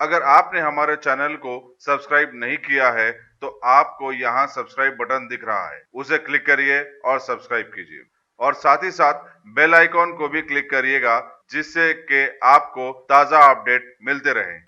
अगर आपने हमारे चैनल को सब्सक्राइब नहीं किया है तो आपको यहाँ सब्सक्राइब बटन दिख रहा है, उसे क्लिक करिए और सब्सक्राइब कीजिए और साथ ही साथ बेल आइकॉन को भी क्लिक करिएगा जिससे कि आपको ताज़ा अपडेट मिलते रहें।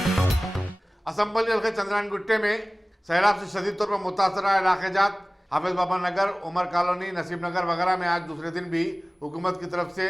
असम्बली हल्के चंद्रायन गुट्टे में सैलाब से शदीद तौर पर मुतासरा इलाके जात हाफिज बाबा नगर, उमर कॉलोनी, नसीब नगर वगैरह में आज दूसरे दिन भी हुकूमत की तरफ से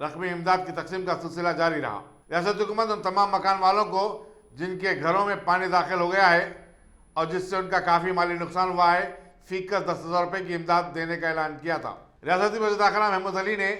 रकमी इमदाद की तकसीम का सिलसिला जारी रहा। रियासत हुकूमत उन तमाम मकान वालों को जिनके घरों में पानी दाखिल हो गया है और जिससे उनका काफ़ी माली नुकसान हुआ है, फीकस 10,000 रुपये की इमदाद देने का ऐलान किया था। रियासती वज़ीर दाखिला महमूद अली ने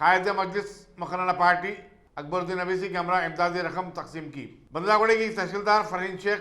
कायद मजलिस मखराना पार्टी अकबरुद्दीन अवीसी की हमरा इमदादी रकम तकसीम की। बंदलागुड़े की तहसीलदार फरीन शेख,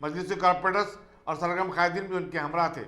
मजलिस कॉरपोरेटर्स और सरगर्म कायदीन भी उनके हमरा थे।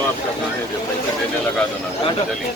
आपका कहाँ है जो पैसे देने लगा दो ना चलिए